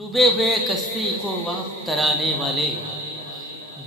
डूबे हुए कश्ती को आप तराने वाले,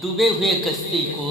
डूबे हुए कश्ती को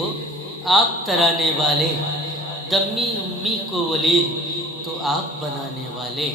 आप तराने वाले, दम्मी उम्मी को वलीद तो आप बनाने वाले,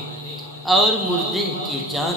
और मुर्दे की जान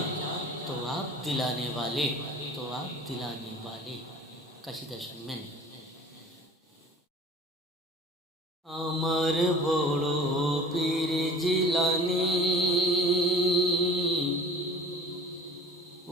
तो आप दिलाने वाले, तो आप दिलाने वाले। কাশিদা শুনবেন। আমার বড় পীর জিলানী,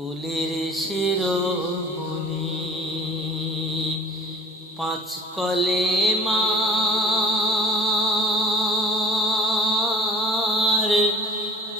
উলের শিরোমণি, পাঁচ কলেমার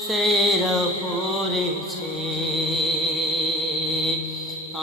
সেরা পড়েছে,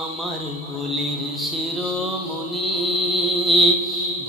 আমার উলের শিরোমণি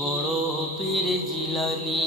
বড় পীর জিলানী,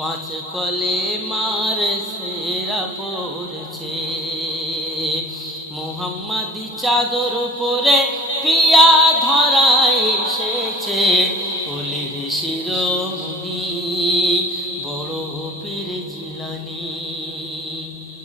পাঁচ কলেমার সেরা পড়েছে। মুহাম্মাদি চাদর পরে পিয়া ধরায় এসেছে, ওলির শিরোমণি বড় পীর জিলানী।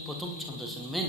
প্রথম ছন্দ শুনবেন।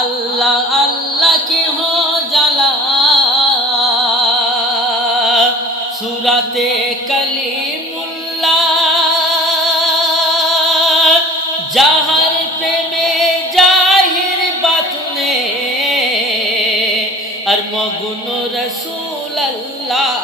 আল্লাহ আল্লাহ কে হো জালা, সুরাতে কালিমুল্লাহ, যাহার প্রেমে জাহির বাতুনে আর মগুন রসুল আল্লাহ।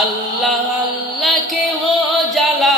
আল্লাহ আল্লাহ কে হো জালা,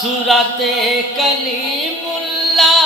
সুরাতে কালিমুল্লাহ,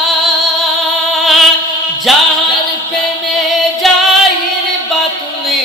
যাহার প্রেমে জাহির বাতুনে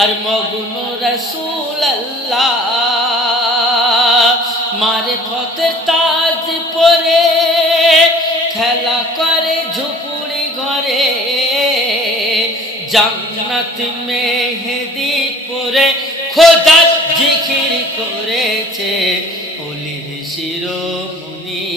আর মগুন রসুল আল্লাহ। মারে পথের তাজ পরে খেলা করে ঝুপুড়ি ঘরে, জান্নাত মেহেদি পরে খোদা জিকির করেছে, ওলির শিরোমণি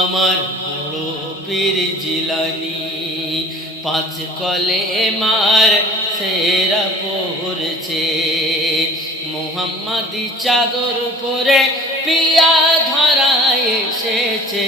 আমার বড় পীর জিলানী, পাঁচ কলেমার সেরা পড়েছে। মুহাম্মাদি চাদর পরে পিয়া ধরায় এসেছে,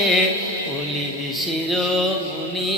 ওলির শিরোমণি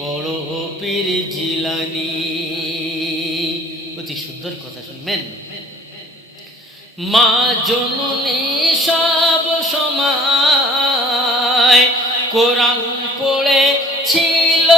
বড় পীর জিলানী। অতি সুন্দর কথা শুনবেন। মা জননী সব সময় কোরআন পড়েছিল,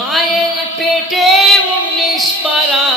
মায়ের পেটে 19 পারার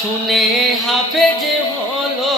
শুনে হাফেজ হলো।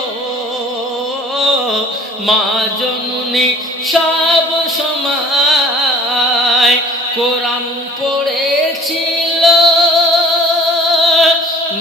মা জননী সব সময় কোরআন পড়েছিল,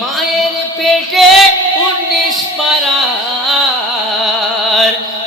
মায়ের পেটে 19 পারার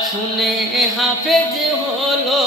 শুনে হাফেজ হলো।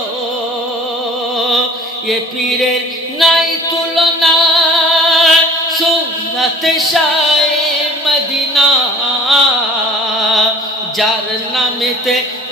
এ পীরের নাই তুলনা, সুন্নাত শায়ে মদিনা,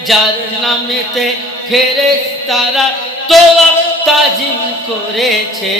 যার নামেতে ফেরেশতারা তোয়াফ তাজিম করেছে,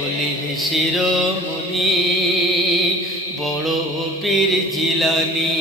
ওলির শিরোমণি বড় পীর জিলানী,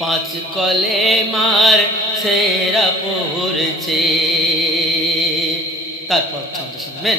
পাঁচ কলেমার সেরা পড়েছে। তারপর ছন্দ শুনবেন।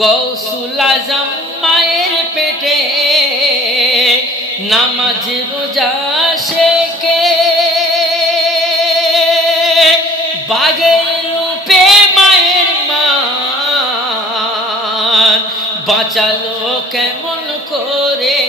গৌসুল আজম মায়ের পেটে নামাজ রোজা শেখে, বাঘের রূপে মায়ের মান বাঁচালো কেমন করে।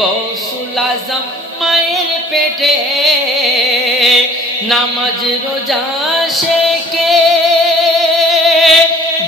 গৌসুল আজম মায়ের পেটে নামাজ রোজা শেখে,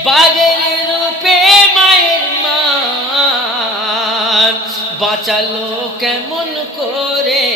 বাঘের রূপে মায়ের মান বাঁচালো কেমন করে।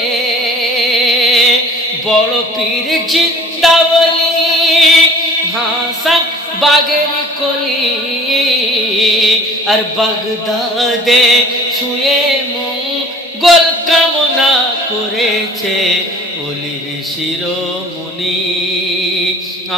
বড় পীর জিন্দা ওলি হাসান বাঘের কলি, আর বাগদাদে শুয়ে মঙ্গল কামনা করেছে, ওলির শিরোমণি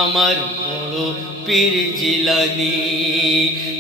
আমার বড় পীর জিলানি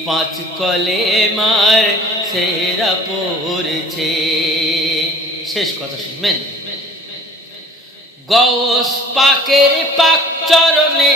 পাঁচ কলেমার সেরা পড়ছে। শেষ কথা শুনবেন। গৌস পাকের পাক চরণে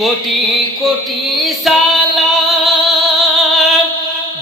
কোটি কোটি সালাম,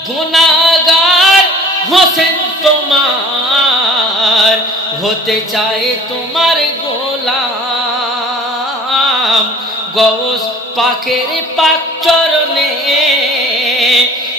গুনাহগার হোসেন তোমার হতে চায় তোমার গোলাম। গৌস পাকের পাক চরণে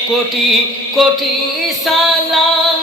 কোটি কোটি সালাম,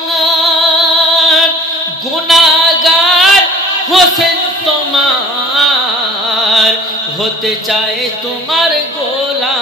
গুনাহগার হোসেন তোমার হতে চায় তোমার গোলাম।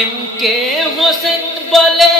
এম কে হোসেন বলে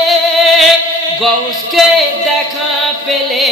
গৌসকে দেখা পেলে,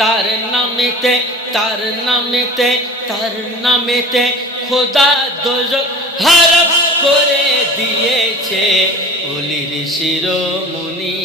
তার নামেতে তার নামেতে তার নামেতে খোদা দোজখ হারাম করে দিয়েছে। অলির শিরোমণি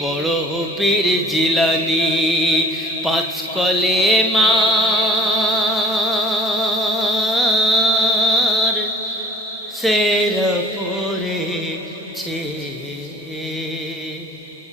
বড় পীর জিলানি পাঁচ কলেমার সেরা পড়েছে।